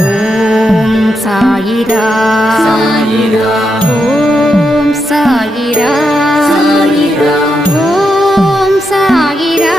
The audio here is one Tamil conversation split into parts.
ஓம் சாயிரா சாயிரா ஓம் சாயிரா சாயிரா ஓம் சாயிரா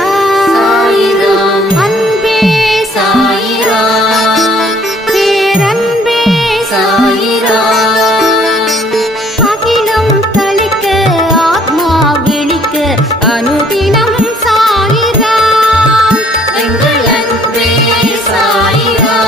சாயிரா அன்பே சாயிரா பேரன்பே சாயிரா அகிலம் தளிக்க ஆத்மா விழிக்க அனுதினம் சாயிரா எங்கள் அன்பே சாயிரா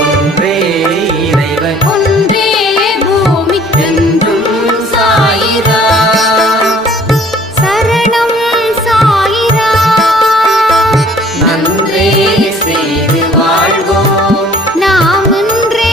ஒன்றே இறைவன் ஒன்றே பூமிக்கென்றும் சாயிரா சரணம் சாயிரா நன்றே செய்து வாழ்வோம் நாம் ஒன்றே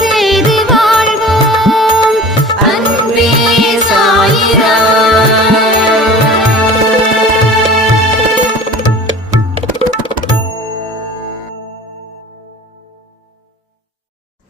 செய்து வாழ்வோம் அன்பே சாயிரா.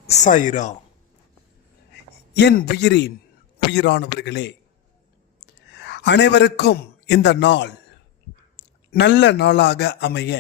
சாயிரா. என் உயிரின் உயிரானவர்களே, அனைவருக்கும் இந்த நாள் நல்ல நாளாக அமைய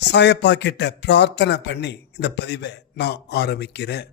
சாயப்பா கிட்ட பிரார்த்தனை பண்ணி இந்த பதிவை நான் ஆரம்பிக்கிறேன்.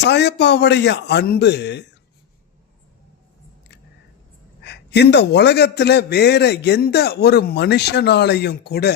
சாயப்பாவுடைய அன்பு இந்த உலகத்தில் வேற எந்த ஒரு மனுஷனாலையும் கூட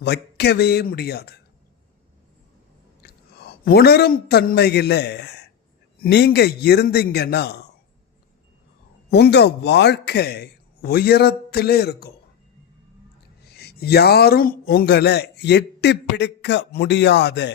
வைக்கவே முடியாது. உணரும் தன்மையில் நீங்க இருந்தீங்கன்னா உங்க வாழ்க்கை உயரத்தில் இருக்கும். யாரும் உங்களை எட்டி பிடிக்க முடியாத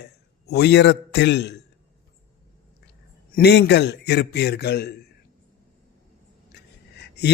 உயரத்தில் நீங்கள் இருப்பீர்கள்.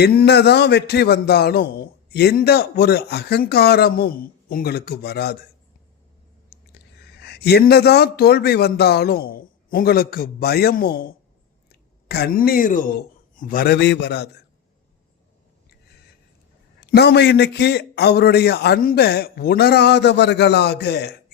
என்னதான் வெற்றி வந்தாலும் எந்த ஒரு அகங்காரமும் உங்களுக்கு வராது. என்னதான் தோல்வி வந்தாலும் உங்களுக்கு பயமோ கண்ணீரோ வரவே வராது. நாம இன்னைக்கு அவருடைய அன்பை உணராதவர்களாக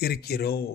இருக்கிறோம்.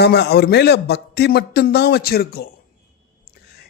நாம அவர் மேல பக்தி மட்டும்தான் வச்சிருக்கோம்.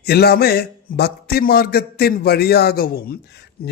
எல்லாமே பக்தி மார்க்கத்தின் வழியாகவும்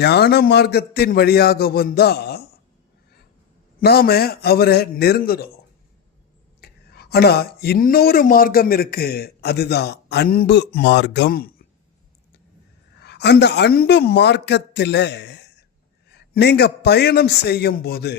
ஞான மார்க்கத்தின் வழியாகவும் தான் நாம அவரை நெருங்குறோம். ஆனா இன்னொரு மார்க்கம் இருக்கு, அதுதான் அன்பு மார்க்கம். அந்த அன்பு மார்க்கத்தில் நீங்க பயணம் செய்யும் போது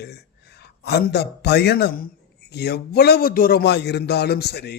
அந்த பயணம் எவ்வளவு தூரமாக இருந்தாலும் சரி,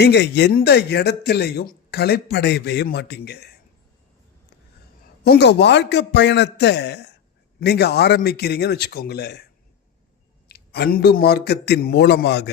நீங்க எந்த இடத்திலையும் களைப்படையவே மாட்டீங்க. உங்க வாழ்க்கை பயணத்தை நீங்க ஆரம்பிக்கிறீங்கன்னு வச்சுக்கோங்களேன். அன்பு மார்க்கத்தின் மூலமாக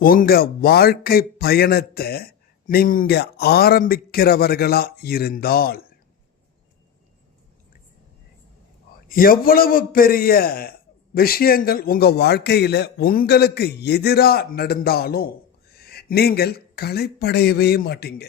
உங்க வாழ்க்கை பயணத்தை நீங்க ஆரம்பிக்கிறவர்களா இருந்தால் எவ்வளவு பெரிய விஷயங்கள் உங்க வாழ்க்கையில உங்களுக்கு எதிராக நடந்தாலும் நீங்கள் களைப்படையவே மாட்டீங்க.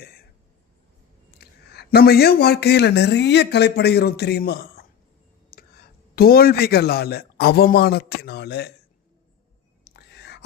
நம்ம ஏன் வாழ்க்கையில நிறைய களைப்படைகிறோம் தெரியுமா? தோல்விகளால, அவமானத்தினால.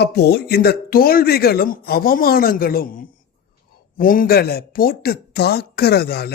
அப்போ இந்த தோல்விகளும் அவமானங்களும் உங்களை போட்டு தாக்குறதால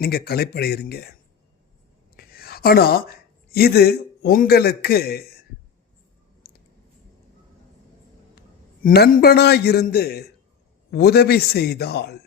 நீங்க களைப்படைகிறீங்க. ஆனா இது உங்களுக்கு நண்பனாய் இருந்து உதவி செய்தால்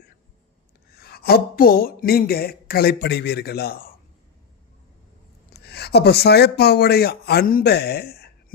அப்போ நீங்க களைப்படைவீர்களா? அப்ப சாயப்பாவுடைய அன்பை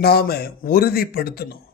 நாம உறுதிப்படுத்தணும்.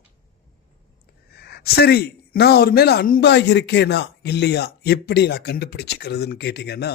சரி, நான் அவர் மேல அன்பா இருக்கேனா இல்லையா, எப்படி நான் கண்டுபிடிச்சுக்கிறதுன்னு கேட்டீங்கன்னா,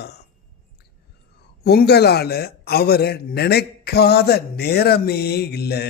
உங்களால அவரை நினைக்காத நேரமே இல்லை.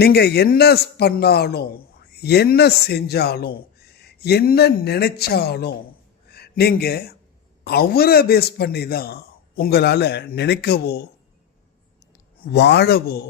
நீங்க என்ன பண்ணாலும், என்ன செஞ்சாலும், என்ன நினைச்சாலும் நீங்க அவரை பேஸ் பண்ணி தான் உங்களால் நினைக்கவோ வாழவோ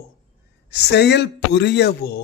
செயல் புரியவோ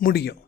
முடியும்.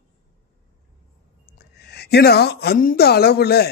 ஏன்னா அந்த அளவில்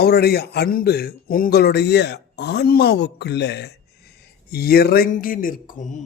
அவருடைய அன்பு உங்களுடைய ஆன்மாவுக்குள்ள இறங்கி நிற்கும்.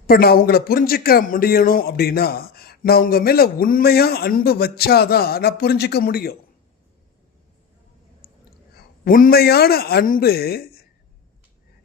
இப்போ நான் உங்களை புரிஞ்சிக்க முடியணும் அப்படின்னா, நான் உங்கள் மேலே உண்மையாக அன்பு வச்சாதான் நான் புரிஞ்சிக்க முடியும். உண்மையான அன்பு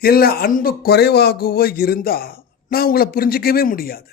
இல்லை அன்பு குறைவாகவோ இருந்தால் நான் உங்களை புரிஞ்சிக்கவே முடியாது.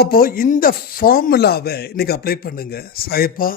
அப்போது இந்த ஃபார்முலாவை இன்னைக்கு அப்ளை பண்ணுங்க. சாயப்பா,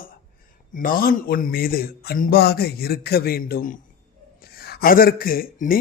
நான் உன் மீது அன்பாக இருக்க வேண்டும், அதற்கு நீ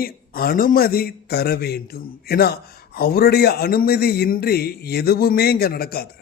அனுமதி தர வேண்டும். ஏன்னா அவருடைய அனுமதி இன்றி எதுவுமே இங்கே நடக்காது.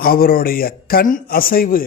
அவருடைய கண் அசைவு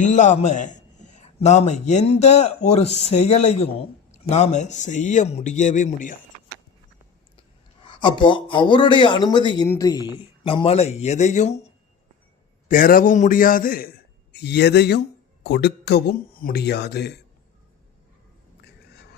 இல்லாமல் நாம் எந்த ஒரு செயலையும் நாம் செய்ய முடியவே முடியாது. அப்போ அவருடைய அனுமதி இன்றி நம்மால் எதையும் பெறவும் முடியாது, எதையும் கொடுக்கவும் முடியாது.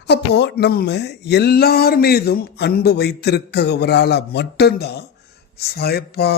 அப்போ நம்ம எல்லார் மீதும் அன்பு வைத்திருக்கிறவரால் மட்டும்தான் சாயப்பா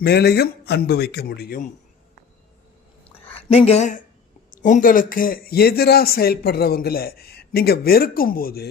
மேலேயும் அன்பு வைக்க முடியும். நீங்கள் உங்களுக்கு எதிராக செயல்படுறவங்களை நீங்கள் வெறுக்கும்போது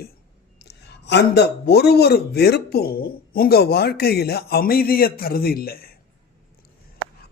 அந்த ஒரு வெறுப்பும் உங்கள் வாழ்க்கையில் அமைதியை தருது இல்லை.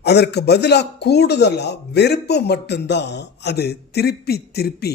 அதற்கு பதிலாக கூடுதலாக வெறுப்பை மட்டும்தான் அது திருப்பி திருப்பி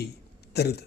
தருது.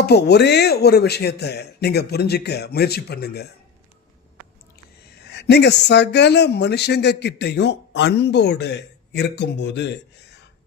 அப்போ ஒரே ஒரு விஷயத்தை நீங்கள் புரிஞ்சிக்க முயற்சி பண்ணுங்க. நீங்கள் சகல மனுஷங்க கிட்டையும் அன்போடு இருக்கும்போது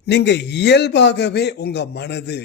நீங்கள் இயல்பாகவே உங்கள் மனது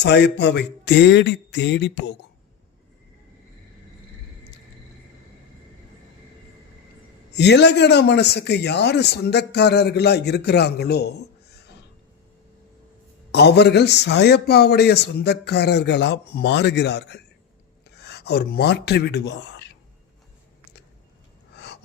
சாயப்பாவை தேடி தேடி போகும். இலகன மனசுக்கு யார் சொந்தக்காரர்களாக இருக்கிறாங்களோ அவர்கள் சாயப்பாவுடைய சொந்தக்காரர்களாக மாறுகிறார்கள். அவர் மாற்றி விடுவார்.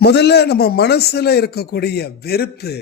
முதல்ல நம்ம மனசில் இருக்கக்கூடிய வெறுப்பு,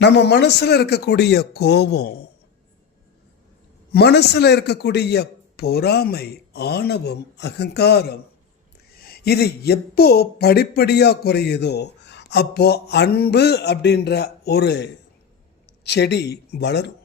நம்ம மனசில் இருக்கக்கூடிய கோபம், மனசில் இருக்கக்கூடிய பொறாமை, ஆணவம், அகங்காரம், இது எப்போ படிப்படியாக குறையுதோ அப்போ அன்பு அப்படின்ற ஒரு செடி வளரும்.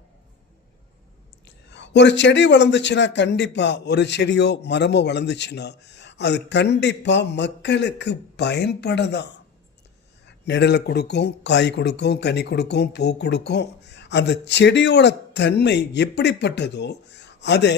ஒரு செடி வளர்ந்துச்சுன்னா கண்டிப்பாக, ஒரு செடியோ மரமோ வளர்ந்துச்சுன்னா அது கண்டிப்பாக மக்களுக்கு பயன்படதான். நிழலை கொடுக்கும், காய் கொடுக்கும், கனி கொடுக்கும், பூ கொடுக்கும். அந்த செடியோட தன்மை எப்படிப்பட்டதோ அதை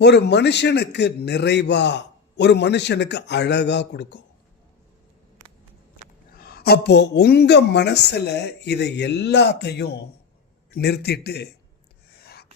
ஒரு மனுஷனுக்கு நிறைவாக, ஒரு மனுஷனுக்கு அழகாக கொடுக்கும். அப்போது உங்கள் மனசில் இதை எல்லாத்தையும் நிறுத்திட்டு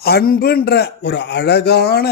அன்புன்ற ஒரு அழகான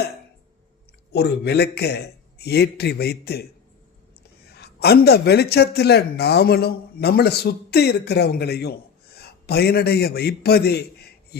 ஒரு விளக்கை ஏற்றி வைத்து அந்த வெளிச்சத்தில் நாமளும் நம்மளை சுற்றி இருக்கிறவங்களையும் பயனடைய வைப்பதே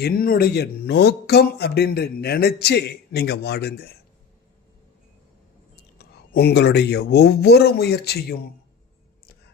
என்னுடைய நோக்கம் அப்படின்ற நினச்சி நீங்கள் வாடுங்க. உங்களுடைய ஒவ்வொரு முயற்சியும்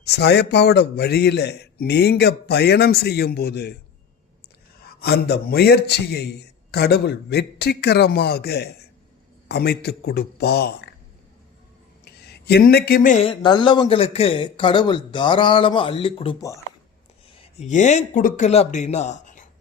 சாயப்பாவோட வழியில் நீங்கள் பயணம் செய்யும்போது அந்த முயற்சியை கடவுள் வெற்றிகரமாக அமைத்து கொடுப்பார். என்றைக்குமே நல்லவங்களுக்கு கடவுள் தாராளமாக அள்ளி கொடுப்பார். ஏன் கொடுக்கல அப்படின்னா,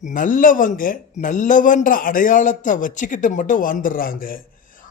நல்லவங்க நல்லவன்ற அடையாளத்தை வச்சுக்கிட்டு மட்டும் வாழ்ந்துடுறாங்க.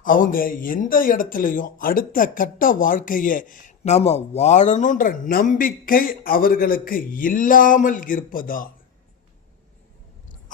அவங்க எந்த இடத்துலையும் அடுத்த கட்ட வாழ்க்கையை நாம் வாழணுன்ற நம்பிக்கை அவர்களுக்கு இல்லாமல் இருப்பதால்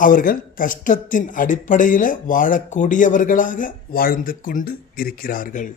அவர்கள் கஷ்டத்தின் அடிப்படையில் வாழக்கூடியவர்களாக வாழ்ந்து கொண்டு இருக்கிறார்கள்.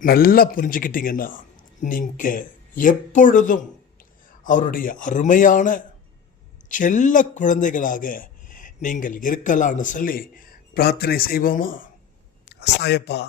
நல்லா புரிஞ்சுக்கிட்டீங்கன்னா நீங்கள் எப்பொழுதும் அவருடைய அருமையான செல்ல குழந்தைகளாக நீங்கள் இருக்கலான்னு சொல்லி பிரார்த்தனை செய்வோமா? சாயப்பா,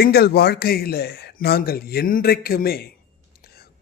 எங்கள் வாழ்க்கையில் நாங்கள் என்றைக்குமே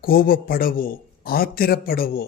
கோபப்படவோ, ஆத்திரப்படவோ,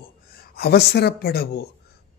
அவசரப்படவோ,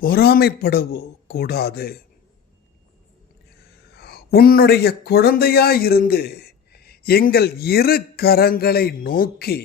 பொறாமைப்படவோ கூடாது. உன்னுடைய குழந்தையாயிருந்து எங்கள் இரு கரங்களை நோக்கி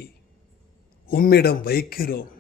உம்மிடம் வைக்கிறோம்.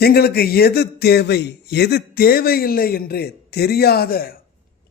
எங்களுக்கு எது தேவை, எது தேவையில்லை என்று தெரியாத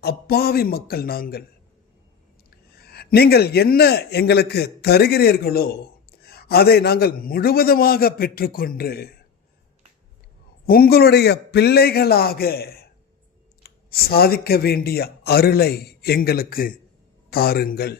அப்பாவி மக்கள் நாங்கள். நீங்கள் என்ன எங்களுக்கு தருகிறீர்களோ அதை நாங்கள் முழுவதுமாக பெற்றுக்கொண்டு உங்களுடைய பிள்ளைகளாக சாதிக்க வேண்டிய அருளை எங்களுக்கு தாருங்கள்.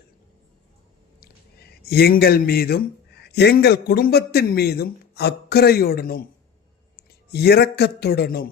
எங்கள் மீதும் எங்கள் குடும்பத்தின் மீதும் அக்கறையுடனும் இரக்கத்துடனும்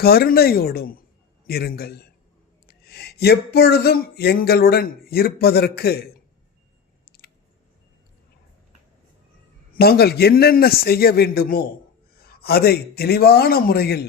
கருணையோடும் இருங்கள். எப்பொழுதும் எங்களுடன் இருப்பதற்கு நாங்கள் என்னென்ன செய்ய வேண்டுமோ அதை தெளிவான முறையில்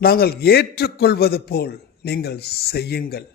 நாங்கள் ஏற்றுக்கொள்வது போல் நீங்கள் செய்யுங்கள்.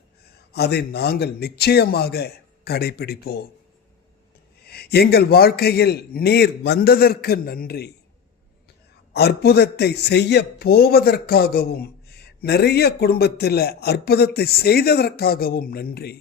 அதை நாங்கள் நிச்சயமாக கடைபிடிப்போம். எங்கள் வாழ்க்கையில் நீர் வந்ததற்கு நன்றி. அற்புதத்தை செய்ய போவதற்காகவும் நிறைய குடும்பத்தில் அற்புதத்தை செய்ததற்காகவும் நன்றி.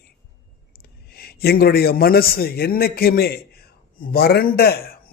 எங்களுடைய மனசு என்னைக்குமே வறண்ட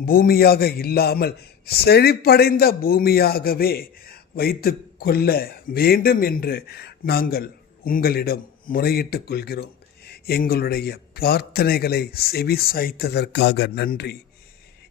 பூமியாக இல்லாமல் செழிப்படைந்த பூமியாகவே வைத்து கொள்ள வேண்டும் என்று நாங்கள் உங்களிடம் முறையிட்டுக் கொள்கிறோம். எங்களுடைய பிரார்த்தனைகளை செவி சாய்த்ததற்காக நன்றி.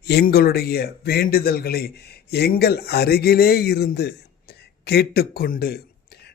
எங்களுடைய வேண்டுதல்களை எங்கள் அருகிலே இருந்து கேட்டுக்கொண்டு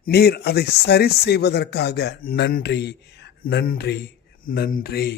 நீர் அதை சரி செய்வதற்காக நன்றி நன்றி நன்றி.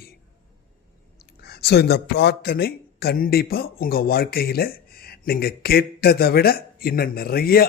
ஸோ இந்த பிரார்த்தனை கண்டிப்பாக உங்கள் வாழ்க்கையில் நீங்கள் கேட்டதை விட இன்னும் நிறைய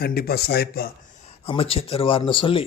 கண்டிப்பாக சாய்ப்பா அமைச்சு தருவார்னு சொல்லி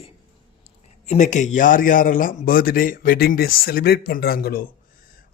இன்றைக்கி யார் யாரெல்லாம் பர்த்டே வெட்டிங் டே செலிப்ரேட் பண்ணுறாங்களோ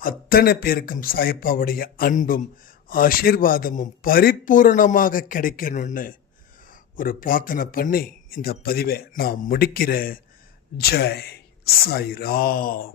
அத்தனை பேருக்கும் சாயப்பாவுடைய அன்பும் ஆசீர்வாதமும் பரிபூரணமாக கிடைக்கணும்னு ஒரு பிரார்த்தனை பண்ணி இந்த பதிவை நான் முடிக்கிறேன். ஜெய் சாய்ராம்.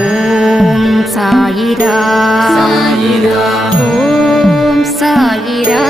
ஓம் சாயிரா சாயிரா ஓம் சாயிரா